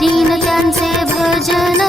करीन त्यांचे भजन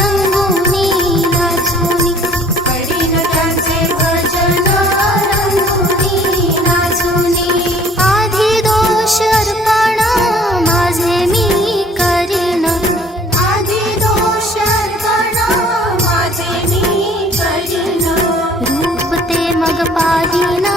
रंगुनी नाचुनी, करीन त्यांचे भजन रंगुनी नाचुनी। आधी दोष अर्पण माझे मी करीन, आधी दोष अर्पण माझे मी करीन। रूप ते मग पाहिना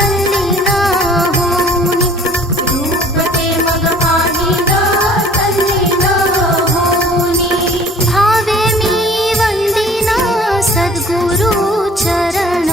तल्लीना होऊनी, रूप ते मग पाहिना तल्लीना होऊनी। भावे मी वंदिना सद्गुरु चरण,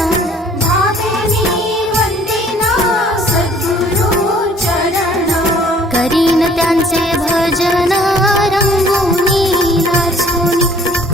भावे मी वंदिना सद्गुरु चरण। करीन त्यांचे भजन रंगुनी नाचुनी,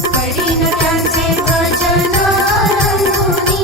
करीन त्यांचे भजन रंगुनी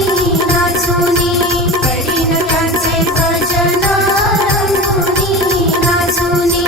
नाचुनी, करीन त्यांचे भजन रंगुनी नाचुनी।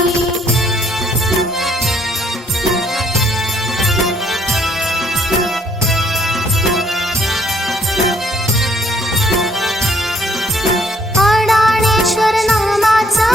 अडाणेश्वर नामाचा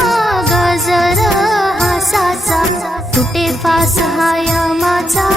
गजर हासाचा, तुटे फास हा यमाचा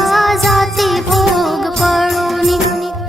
जाती भोग पळुनी,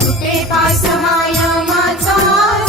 तुटे फास हा यमाचा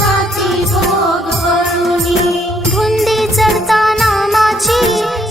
जाती भोग पळुनी। धुंदी चढता नामाची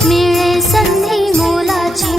मिळे संधी मोलाची,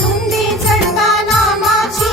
धुंदी चढता नामाची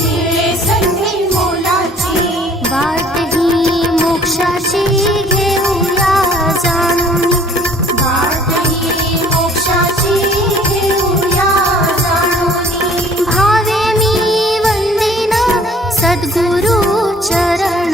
मिळे संधी मोलाची। वाट ही मोक्षाची घेऊया जाणुनी, वाट ही मोक्षाची घेऊया जाणुनी। भावे मी वंदिना सद्गुरु चरण,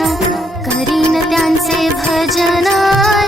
करीन त्यांचे भजन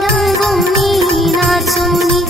रंगुनी नाचुनी,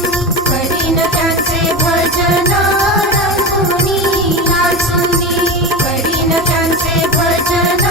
करीन त्यांचे भजन रंगुनी नाचुनी, करीन त्यांचे भजन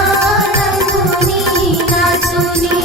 रंगुनी नाचुनी।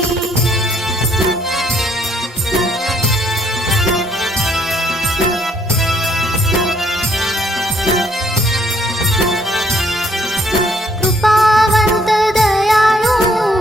कृपावंत दयाळू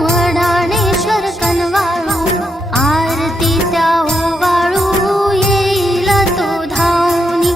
अडाणेश्वर कनवाळू, आरती त्या ओवाळू येईल तो धावनी,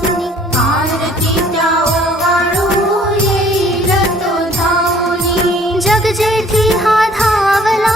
आरती त्या ओवाळू येईल तो धावनी। जग जेठी हा धावला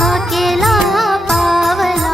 हा केला पावला,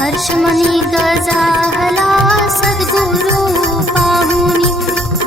हर्षमणी गजाहला सद्गुरु पाहुनी,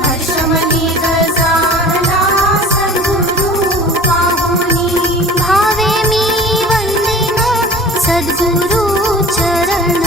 हर्षमणी गजाहला सद्गुरु पाहुनी। भावे मी वंदिना सद्गुरु चरण,